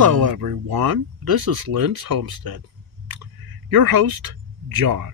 Hello, everyone. This is Lynn's Homestead. Your host, John.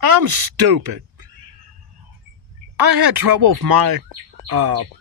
I'm stupid. I had trouble with my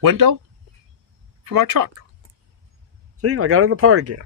window for my truck. See, I got it apart again.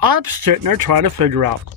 I'm sitting there trying to figure out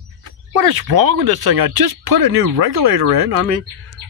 what is wrong with this thing. I just put a new regulator in. I mean,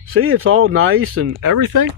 see, it's all nice and everything.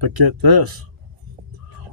But get this.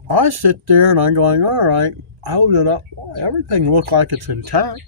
I sit there and I'm going, all right, I open it up. Everything looked like it's intact.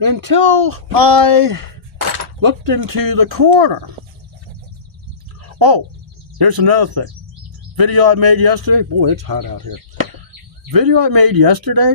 Until I looked into the corner. Oh, here's another thing. Video I made yesterday. Boy, it's hot out here. Video I made yesterday.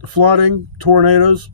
The flooding, tornadoes.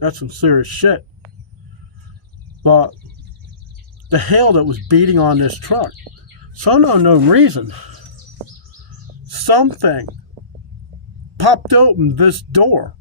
That's some serious shit. But the hail that was beating on this truck. Some unknown reason. Something popped open this door.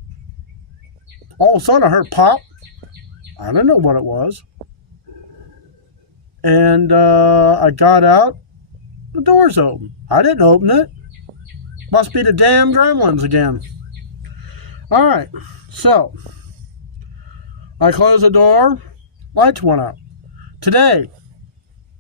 All of a sudden I heard pop. I don't know what it was. And I got out. The door's open. I didn't open it. Must be the damn gremlins again. Alright, so I closed the door. Lights went out. Today,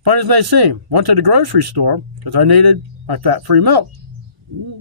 funny as may seem, went to the grocery store because I needed my fat-free milk.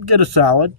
Get a salad. A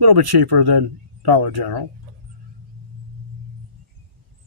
little bit cheaper than Dollar General.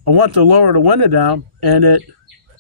I went to lower the window down, and it,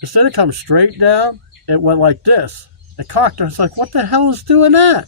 instead of coming straight down, it went like this. It cocked. I was like, what the hell is doing that?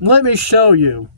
Let me show you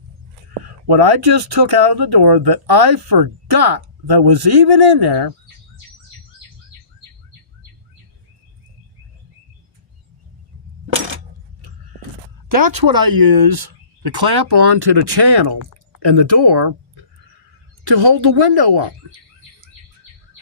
what I just took out of the door that I forgot that was even in there. That's what I use to clamp onto the channel and the door to hold the window up.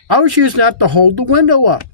I was using that to hold the window up.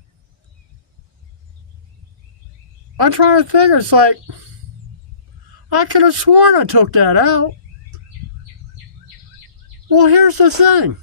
I'm trying to figure, it's like, I could have sworn I took that out. Well, here's the thing.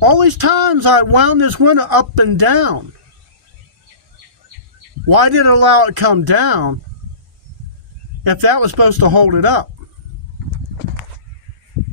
All these times I wound this window up and down. Why did it allow it to come down if that was supposed to hold it up?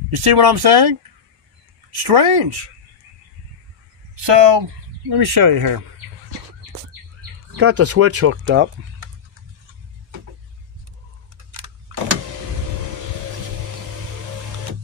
You see what I'm saying? Strange. So, let me show you here. Got the switch hooked up.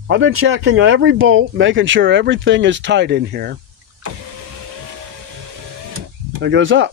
I've been checking every bolt, making sure everything is tight in here. It goes up.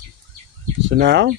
So now,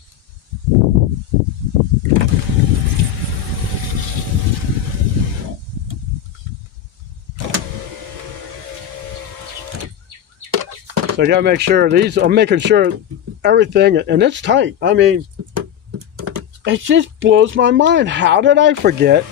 so I gotta make sure these, I'm making sure everything, and it's tight. I mean, it just blows my mind. How did I forget?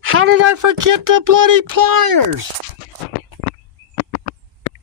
How did I forget the bloody pliers?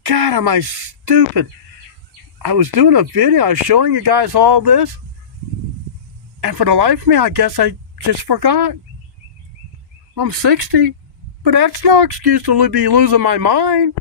God, am I stupid? I was doing a video, I was showing you guys all this, and for the life of me, I guess I just forgot. I'm 60, but that's no excuse to be losing my mind.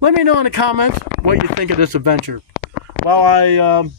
Let me know in the comments what you think of this adventure. While I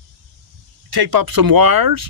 tape up some wires,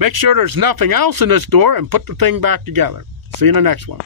make sure there's nothing else in this door, and put the thing back together. See you in the next one.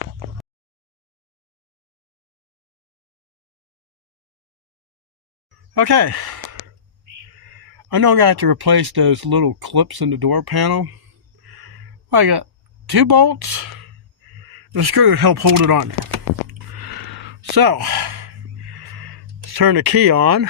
Okay. I know I'm going to have to replace those little clips in the door panel. I got 2 bolts and a screw to help hold it on. So, let's turn the key on.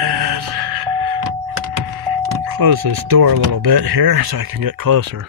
And close this door a little bit here so I can get closer.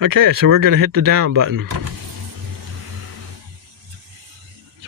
Okay, so we're going to hit the down button.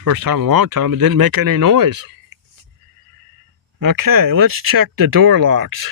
First time in a long time it didn't make any noise. Okay, let's check the door locks.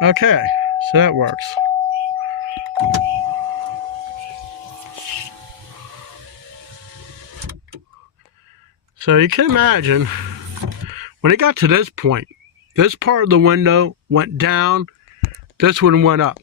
Okay, so that works. So you can imagine when it got to this point, This part of the window went down. This one went up.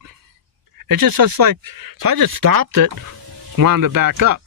It's like, so I just stopped it, wound it back up.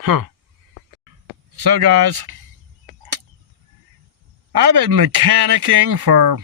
Huh. So guys, I've been mechanicking for,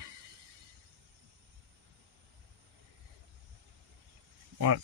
what,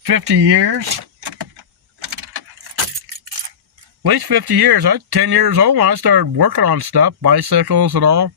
50 years? At least 50 years. I was 10 years old when I started working on stuff, bicycles and all.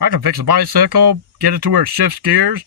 I can fix a bicycle, get it to where it shifts gears,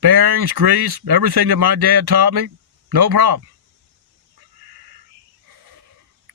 bearings, grease, everything that my dad taught me, no problem.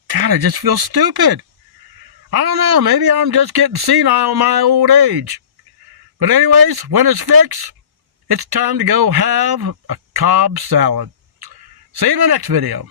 God, I just feel stupid. I don't know, maybe I'm just getting senile in my old age. But anyways, when it's fixed, it's time to go have a Cobb salad. See you in the next video.